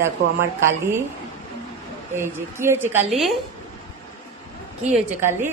দেখো আমার কালি, এই যে কি হয়েছে কালি, কি হয়েছে কালি,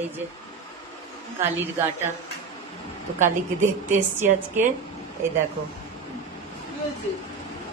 এই যে কালির গাটা। তো কালিকে দেখতে এসছি আজকে, এই দেখো।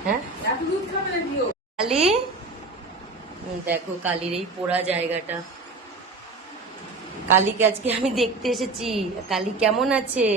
হ্যাঁ কালি, দেখো কালির এই পোড়া জায়গাটা। কালিকে আজকে আমি দেখতে এসেছি। কালি কেমন আছে?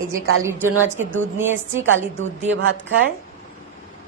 এই যে কালির জন্য আজকে দুধ নিয়ে এসেছি, কালি দুধ দিয়ে ভাত খায়,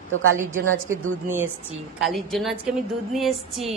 তো কালির জন্য আজকে দুধ নিয়ে এসেছি। কালির জন্য আজকে আমি দুধ নিয়ে এসেছি।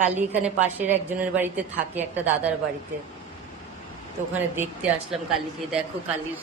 কালি এখানে পাশের একজনের বাড়িতে থাকে, একটা দাদার বাড়িতে, তো ওখানে দেখতে আসলাম কালিকে। দেখো কালির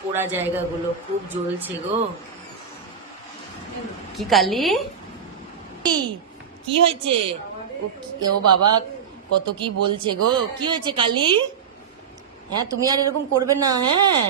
পোড়া জায়গাগুলো খুব জ্বলছে গো। কি কালি, কি হয়েছে? ও বাবা, কত কি বলছে গো। কি হয়েছে কালি? হ্যাঁ তুমি আর এরকম করবে না, হ্যাঁ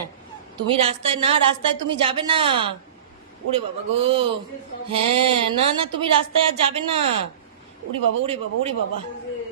তুমি রাস্তায় না, রাস্তায় তুমি যাবে না। ওরে বাবা গো, হ্যাঁ না না তুমি রাস্তায় আর যাবে না। ওরে বাবা, ওরে বাবা, ওরে বাবা।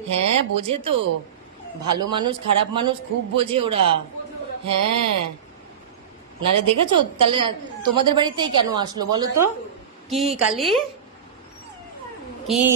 হ্যাঁ বোঝে তো, ভালো মানুষ খারাপ মানুষ খুব বোঝে ওরা। হ্যাঁ না রে, দেখেছো? তাহলে তোমাদের বাড়িতেই কেন আসলো বলো তো? কি কালি, কি?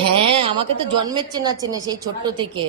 হ্যাঁ আমাকে তো জন্মের চেনা চেনে, সেই ছোট্ট থেকে।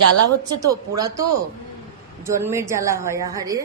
জ্বালা হচ্ছে তো, পোড়া তো জন্মের জ্বালা হয়। আহারে,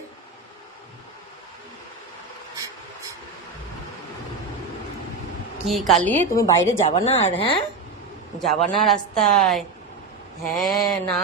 কি কালি তুমি বাইরে যাবা না আর? হ্যাঁ যাবা না রাস্তায়? হ্যাঁ না,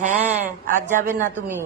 হ্যাঁ আর যাবে না তুমি।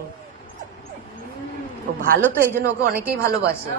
ও ভালো তো, এই জন্য ওকে অনেকেই ভালোবাসে।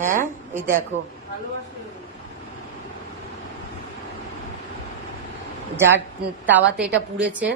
হ্যাঁ এই দেখো, যার তাওয়াতে এটা পুড়েছে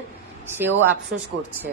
সেও আফসোস করছে।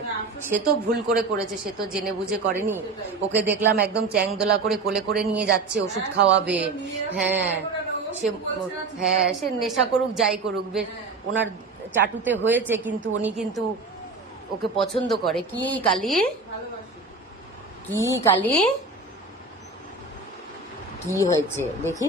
সে তো ভুল করে করেছে, সে তো জেনে বুঝে করেনি। ওকে দেখলাম একদম চ্যাংদোলা করে কোলে করে নিয়ে যাচ্ছে, ওষুধ খাওয়াবে। হ্যাঁ সে, হ্যাঁ সে নেশা করুক যাই করুক, বেশ ওনার চাটুতে হয়েছে, কিন্তু উনি কিন্তু ওকে পছন্দ করে। কি কালি, কি কালি, কি হয়েছে দেখি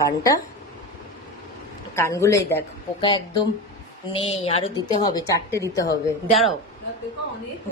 কানটা, কানগুলোই দেখ পোকা একদম নেই, আরো দিতে হবে, 4টে দিতে হবে। দাঁড়াও,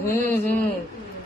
হুম,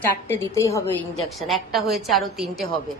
4টে দিতেই হবে ইঞ্জেকশন, একটা হয়েছে আরো 3টে হবে।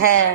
হ্যাঁ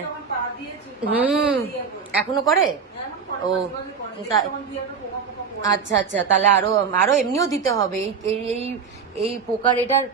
এখনো করে? ও আচ্ছা আচ্ছা, তাহলে আরো আরো এমনিও দিতে হবে। এই এই এই পোকার এটার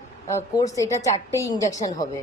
কোর্স, এটা 4টে ইঞ্জেকশন হবে,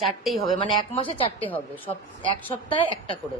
4টেই হবে, মানে 1 মাসে 4টে হবে, সব 1 সপ্তাহে একটা করে।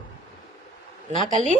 না কালি,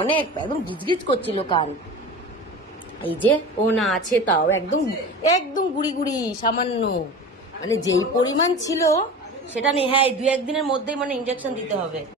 অনেক, একদম গিজগিজ করছিল কান। এই যে ও না আছে, তাও একদম একদম গুড়ি গুড়ি সামান্য, মানে যেই পরিমাণ ছিল সেটা নেই। হ্যাঁ 2-1 দিনের মধ্যেই মানে ইঞ্জেকশন দিতে হবে।